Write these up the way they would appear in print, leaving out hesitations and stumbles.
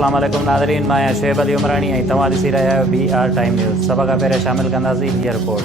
अस्सलाम वालेकुम नाज़रीन, मैं शुएब अली उमरानी ऐं तव्हां ॾिसी रहिया आहियो BR टाइम न्यूज़। सभ खां पहिरियों शामिल कंदासीं हीअ रिपोर्ट।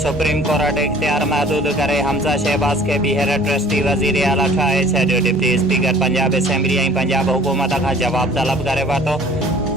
सुप्रीम कोर्ट इख्तियार महदूद करे हमज़ा शहबाज़ खे ॿीहर ट्रस्टी वज़ीर आला ठाहे छॾियो। डिप्टी स्पीकर पंजाब असेंबली ऐं पंजाब हुकूमत खां जवाब तलब करे वरितो।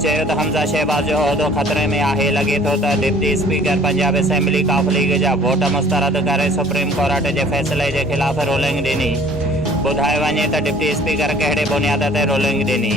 चयो त हमज़ा शहबाज़ जो उहिदो ख़तरे में आहे। लॻे थो त डिप्टी स्पीकर पंजाब असेंबली काफ लीग जा वोट मुस्तरद करे सुप्रीम कोर्ट जे फ़ैसिले जे ख़िलाफ़ रोलिंग ॾिनी। ॿुधायो वञे त डिप्टी स्पीकर कहिड़े बुनियाद ते रोलिंग ॾिनी।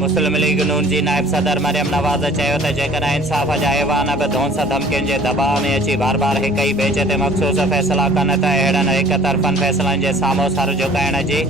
मुस्लिम लीग नून जी नायब सदर मरियम नवाज़ चयो त जेकॾहिं इंसाफ़ जा ऐवान बि धौंस धमकियुनि जे दबाव में अची बार बार हिक ई बेच ते मख़सूस फ़ैसिला कनि त अहिड़नि हिक तरफ़नि फ़ैसिलनि जे साम्हूं सर झुकाइण जी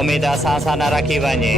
उमेद असां सां न रखी वञे।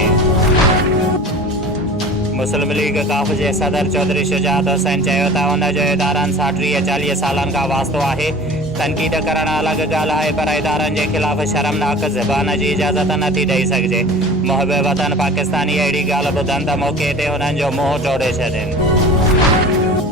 मुस्लिम लीग काफ जे सदर चौधरी शुजात हुसैन चयो त उन जो इदारनि सां 30-40 सालनि खां वास्तो आहे। तनक़ीद करणु अलॻि ॻाल्हि आहे, पर इदारनि जे ख़िलाफ़ शर्मनाक ज़बान जी इजाज़त नथी ॾेई सघिजे। मुहिब वतन पाकिस्तानी अहिड़ी ॻाल्हि ॿुधनि त मौक़े ते उन्हनि जो मुंहुं टोड़े छॾनि।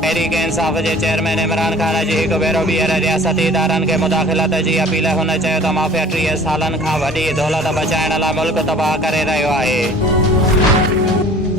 तहरीक इंसाफ़ जे चेयरमैन इमरान ख़ान जी हिकु भेरो ॿीहर रियासती इदारनि खे मुदाख़िलत जी अपील। हुन चयो त माफ़िया 30 सालनि खां वॾी दौलत बचाइण लाइ मुल्क तबाह करे रहियो आहे।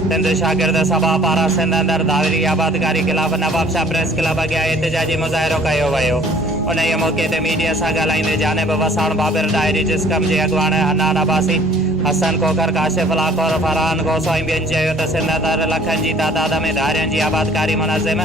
सिंध शागिर्द सभा पारां सिंध अंदरि दावरी आबादकारी ख़िलाफ़ नवाब शाह प्रेस क्लब अॻियां एहतिजाजी मुज़ाहिरो कयो वियो। उन ई मौक़े ते मीडिया सां ॻाल्हाईंदे जानिब वसाण बाबिर डायरी जिस्कम जे अॻवान हनान अब्बासी, हसन खोखर, काशिफ लाखोर, फरहान गोसो ऐं ॿियनि चयो त सिंध अंदरि लखनि जी तादाद में धारियुनि जी आबादकारी मुनज़िम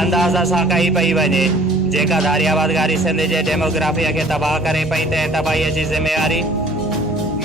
अंदाज़ सां कई पई वञे। जेका धारी आबादकारी सिंध जे डेमोग्राफीअ खे तबाह करे पई, तंहिं तबाहीअ जी ज़िमेवारी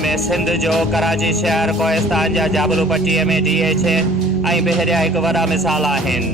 में सिंध जो कराची शहर, कोहिस्तान जा जाबलू पट्टीअ में DH ऐं बहरिया हिकु वॾा मिसाल आहिनि।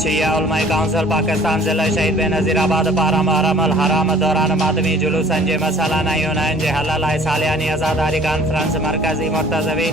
शिया उलमाए काउंसिल पाकिस्तान ज़िला शहीद बेनज़ीराबाद पारां मुहर्रम अल हराम दौरान मातमी जुलूसनि जे मसइलनि ऐं उन्हनि जे हल लाइ सालियानी आज़ादारी कॉन्फ्रेंस मरकज़ी मुर्तज़वी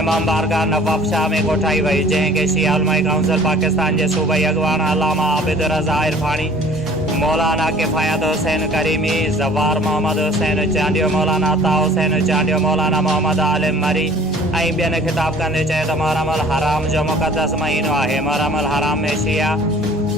इमाम बारगाह नवाब शाह में कोठाई वई, जंहिंखे शिया उलमाए काउंसिल पाकिस्तान जे सूबाई अॻवान अलामा आबिद रज़ा इरफानी, मौलाना किफ़ायत हुसैन करीमी, ज़वार मोहम्मद हुसैन चांडियो, मौलाना अता हुसैन चांडियो, मौलाना मोहम्मद आलिम मरी ऐं ॿियनि ख़िताब कंदे चयो त मुहर्रम अल हराम जो मुक़दस महीनो आहे। मुहर्रम अल हराम में शिया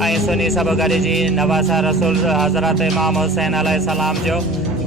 ऐं सुन्नी सभु गॾिजी नवाज़ रसूल हज़रत इमाम हुसैन अलैहिस्सलाम जो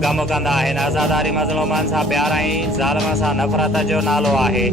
ग़म कंदा आहिनि। आज़ादारी मज़लूमनि सां प्यार ऐं ज़ालिम सां नफ़रत जो नालो आहे।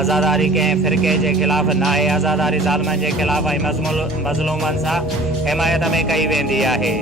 आज़ादारी कंहिं फ़िरक़े जे ख़िलाफ़ न आहे। आज़ादारी ज़ालिमनि जे ख़िलाफ़ ऐं मज़लूमनि सां हिमायत में कई वेंदी आहे।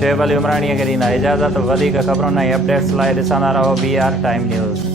शुएब अली उमराणीअ खे ॾींदा इजाज़त। वधीक ख़बरुनि ऐं अपडेट्स लाइ ॾिसंदा रहो BR टाइम न्यूज़।